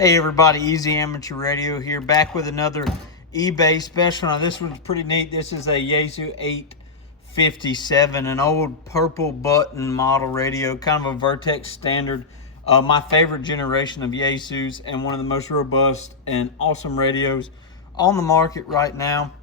Hey everybody, Easy Amateur Radio here, back with another eBay special. Now this one's pretty neat. This is a Yaesu 857, an old purple button model radio, kind of a Vertex standard. My favorite generation of Yaesus and one of the most robust and awesome radios on the market right now.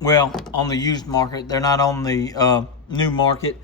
Well, on the used market. They're not on the new market.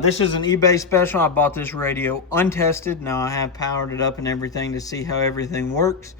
This is an eBay special. I bought this radio untested. Now I have powered it up and everything to see how everything works.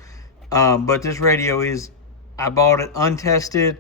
But this radio I bought it untested,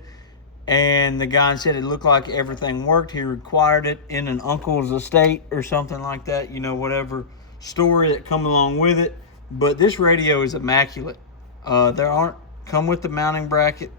and the guy said it looked like everything worked. He required it in an uncle's estate or something like that. You know, whatever story that come along with it. But this radio is immaculate. Come with the mounting bracket.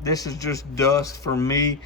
This is just dust for me.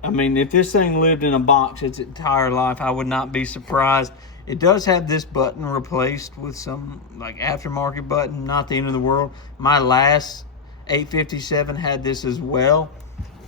If this thing lived in a box its entire life, I would not be surprised. It does have this button replaced with some like aftermarket button, not the end of the world. My last 857 had this as well.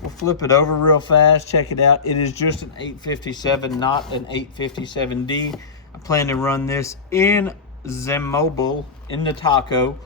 We'll flip it over real fast, check it out. It is just an 857, not an 857D. I plan to run this in Zemobile, in the Taco,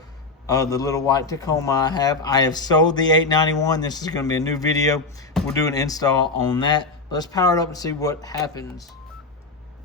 the little white Tacoma I have. I have sold the 891. This is going to be a new video. We'll do an install on that. Let's power it up and see what happens.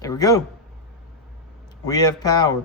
There we go. We have power.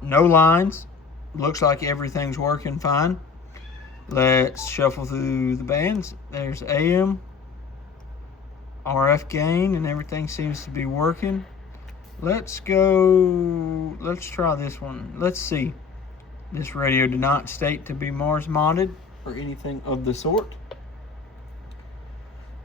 No lines. Looks like everything's working fine. Let's shuffle through the bands. There's AM, RF gain, and everything seems to be working. Let's try this one. Let's see. This radio did not state to be Mars modded or anything of the sort.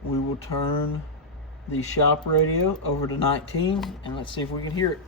We will turn the shop radio over to 19 and let's see if we can hear it.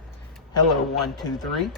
Hello, 1, 2, 3.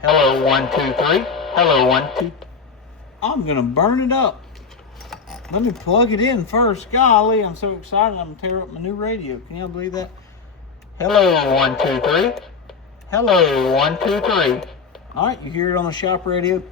Hello, 1, 2, 3. Hello, 1, 2. I'm gonna burn it up. Let me plug it in first. Golly, I'm so excited. I'm gonna tear up my new radio. Can y'all believe that? Hello, 1, 2, 3. Hello, 1, 2, 3. All right, you hear it on the shop radio.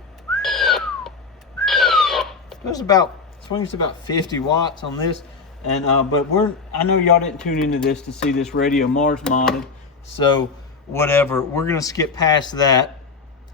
Swings about 50 watts on this, and but I know y'all didn't tune into this to see this radio Mars modded, so whatever. We're gonna skip past that.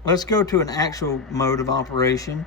Let's go to an actual mode of operation.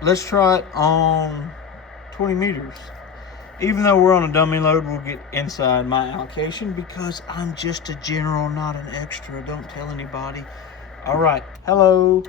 Let's try it on 20 meters. Even though we're on a dummy load, we'll get inside my allocation because I'm just a general, not an extra. Don't tell anybody. All right. Hello.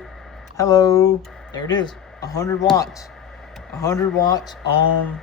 Hello. There it is. 100 watts. 100 watts on.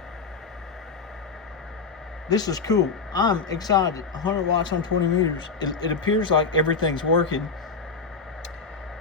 This is cool. I'm excited. 100 watts on 20 meters. It appears like everything's working.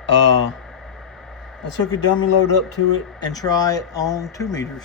Let's hook a dummy load up to it and try it on 2 meters.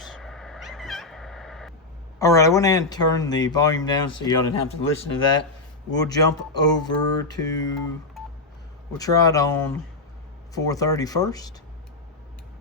All right, I went ahead and turned the volume down so y'all didn't have to listen to that. We'll jump over to, we'll try it on 430 first.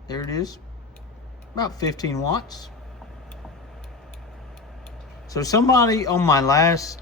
There it is, about 15 watts. So somebody on my last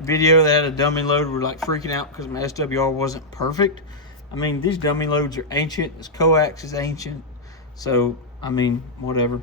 video that had a dummy load were like freaking out because my SWR wasn't perfect. I mean, these dummy loads are ancient. This coax is ancient. So, I mean, whatever.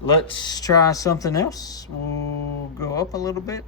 Let's try something else. We'll go up a little bit.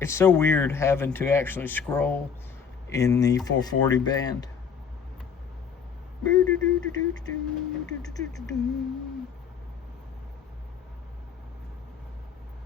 It's so weird having to actually scroll in the 440 band.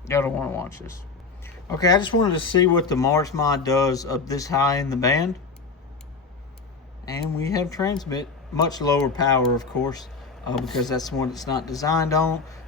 Y'all don't want to watch this. Okay, I just wanted to see what the Mars mod does up this high in the band. And we have transmit. Much lower power, of course, because that's the one it's not designed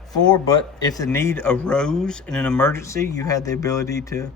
for. But if the need arose in an emergency, you had the ability to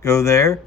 go there.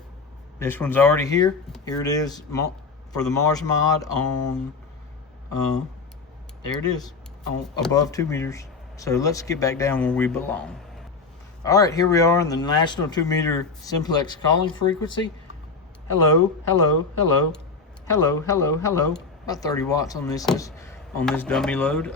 This one's already here. Here it is for the Mars mod on, there it is, on above 2 meters. So let's get back down where we belong. All right, here we are in the national 2 meter simplex calling frequency. Hello, hello, hello, hello, hello, hello. About 30 watts on this dummy load.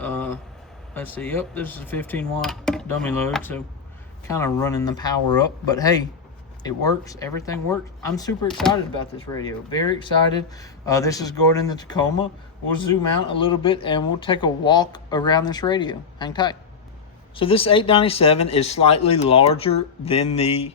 Let's see, yep, this is a 15 watt dummy load, so kind of running the power up, but hey, it works, everything works. I'm super excited about this radio, very excited. This is going in the Tacoma. We'll zoom out a little bit and we'll take a walk around this radio. Hang tight. So this 897 is slightly larger than the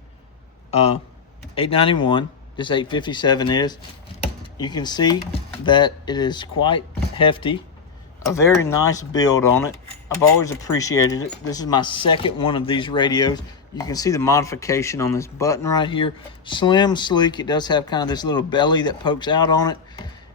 $891. This 857 is. You can see that it is quite hefty. A very nice build on it. I've always appreciated it. This is my second one of these radios. You can see the modification on this button right here. Slim, sleek. It does have kind of this little belly that pokes out on it.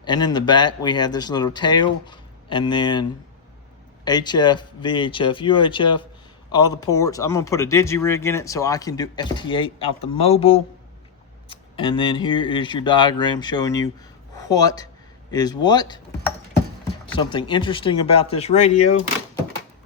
And in the back, we have this little tail. And then HF, VHF, UHF, all the ports. I'm going to put a digi-rig in it so I can do FT8 out the mobile. And then here is your diagram showing you what is what. Something interesting about this radio,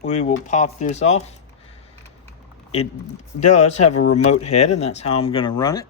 we will pop this off. It does have a remote head, and that's how I'm going to run it.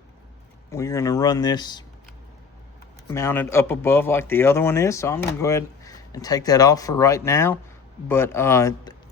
We're going to run this mounted up above like the other one is, so I'm going to go ahead and take that off for right now. But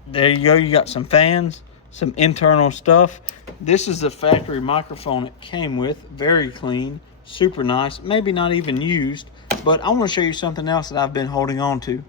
there you go. You got some fans, some internal stuff. This is the factory microphone it came with. Very clean, super nice, maybe not even used. But I want to show you something else that I've been holding on to.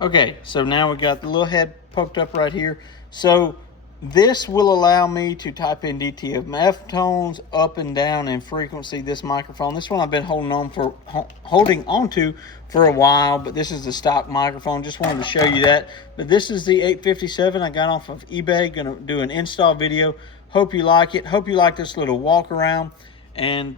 Okay, so now we got the little head poked up right here. So this will allow me to type in DTMF tones up and down in frequency. This microphone, this one I've been holding on to for a while, but this is the stock microphone. Just wanted to show you that. But this is the 857 I got off of eBay. Gonna do an install video. Hope you like it. Hope you like this little walk around and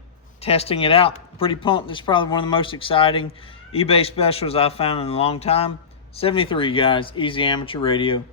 testing it out. Pretty pumped. This is probably one of the most exciting eBay specials I've found in a long time. 73 guys, easy amateur radio.